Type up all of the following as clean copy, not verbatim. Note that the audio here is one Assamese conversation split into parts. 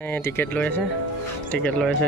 টিকেট লৈ আছে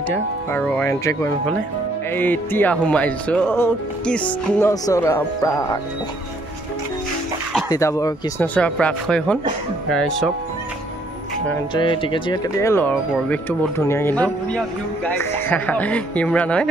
এতিয়া আৰু এণ্ট্ৰি কৰিম এইফালে এতিয়া সোমাইছোঁ কৃষ্ণচূড়া প্ৰাগ তিতাবৰ কৃষ্ণচূড়া প্ৰাগ হয় এখন গাড়ী চব এণ্ট্ৰি টিকেট কাটিয়ে লওঁ আৰু পৰিৱেশটো বহুত ধুনীয়া কিন্তু ইমৰান হয়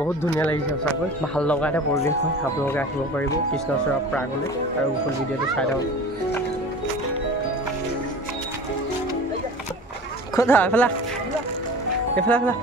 বহুত ধুনীয়া লাগিছে সঁচাকৈ ভাল লগা এটা পৰিৱেশ হয় আপোনালোকে আহিব পাৰিব কৃষ্ণচূড়া প্ৰাগলৈ আৰু ফুল ভিডিঅ'টো চাই থাকক Kota, Fala. Fala.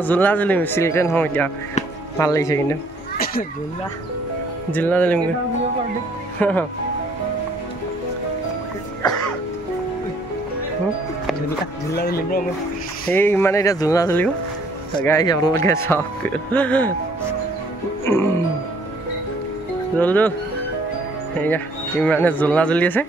Zula Zulim, Silicon Home, yeah. Pali second. Zilla Zulim. Zilla Zulim. Hey, man, it's Zula Zulim. The guy is on the shock. Zulu. Yeah, you ran a Zula Zulim.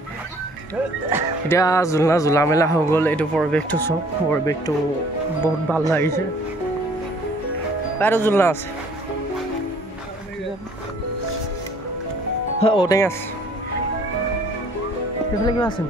এতিয়া জোলা মেলা হৈ গ'ল এইটো পৰিৱেশটো চব পৰিৱেশটো বহুত ভাল লাগিছে আৰু জোলনা আছে ঔটেঙা আছে এইফালে কিবা আছে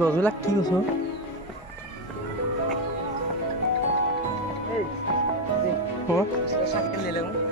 গছবিলাক কি কৈছ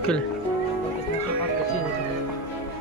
কেলে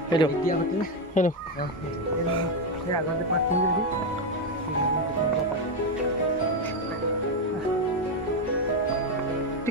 Hello. Hello.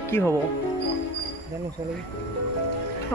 কি হ'ব জানো চলে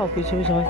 অফিস হয়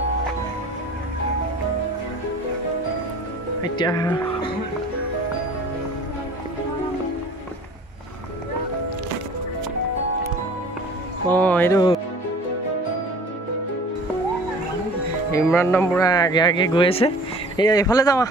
এতিয়া এইটো ইমৰান নামপুৰা আগে গৈ আছে এইফালে যাওঁ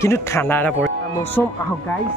কিন্তু ঠাণ্ডা এটা পৰে মৌচুম আহক গাইজ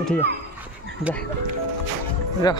उठ जा जा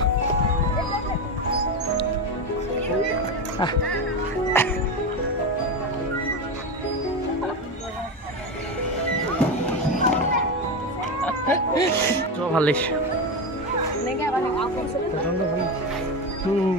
তো ভাল লাগিছে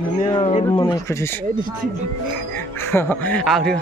ধুনীয়া মানে খুজিছে আৰু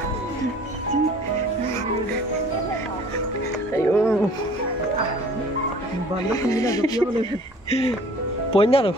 Poinnya tuh.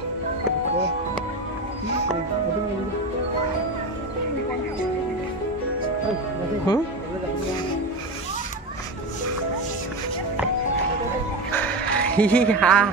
Hihiha.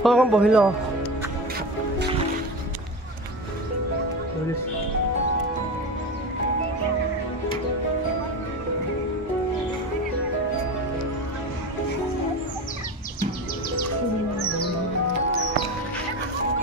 Oh, kan bohong lo.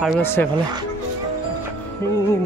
আৰু আছে এফালে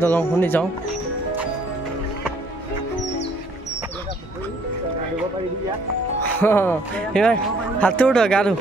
দলংখনি যাওঁ হাতটো উঠ গা ধু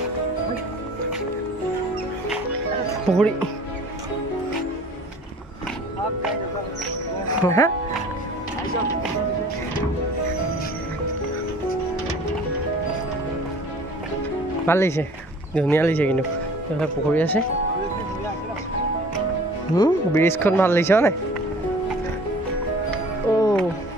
পুখুৰী ভাল লাগিছে ধুনীয়া লাগিছে কিন্তু পুখুৰী আছে ব্ৰিজখন ভাল লাগিছে নে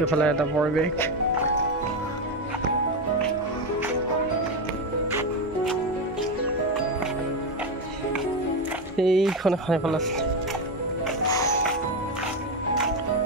এইফালে এটা পৰিৱেশ এইখন এখন এফালে আছে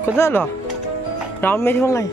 ক'ত ল ৰাউণ্ড মাৰি দিব লাগে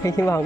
সেইখিনি ভাল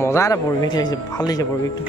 মজা এটা পৰিৱেশ লাগিছে ভাল লাগিছে পৰিৱেশটো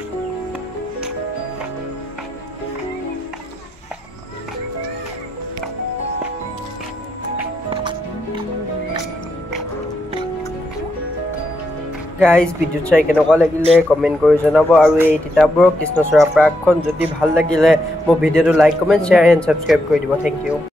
গাইজ ভিডিঅ' চাই কেনেকুৱা লাগিলে কমেণ্ট কৰি জনাব আৰু এই তিতাবৰ কৃষ্ণচূড়া পাৰ্কখন যদি ভাল লাগিলে মোৰ ভিডিঅ'টো like comment share and subscribe কৰি দিব থেংক ইউ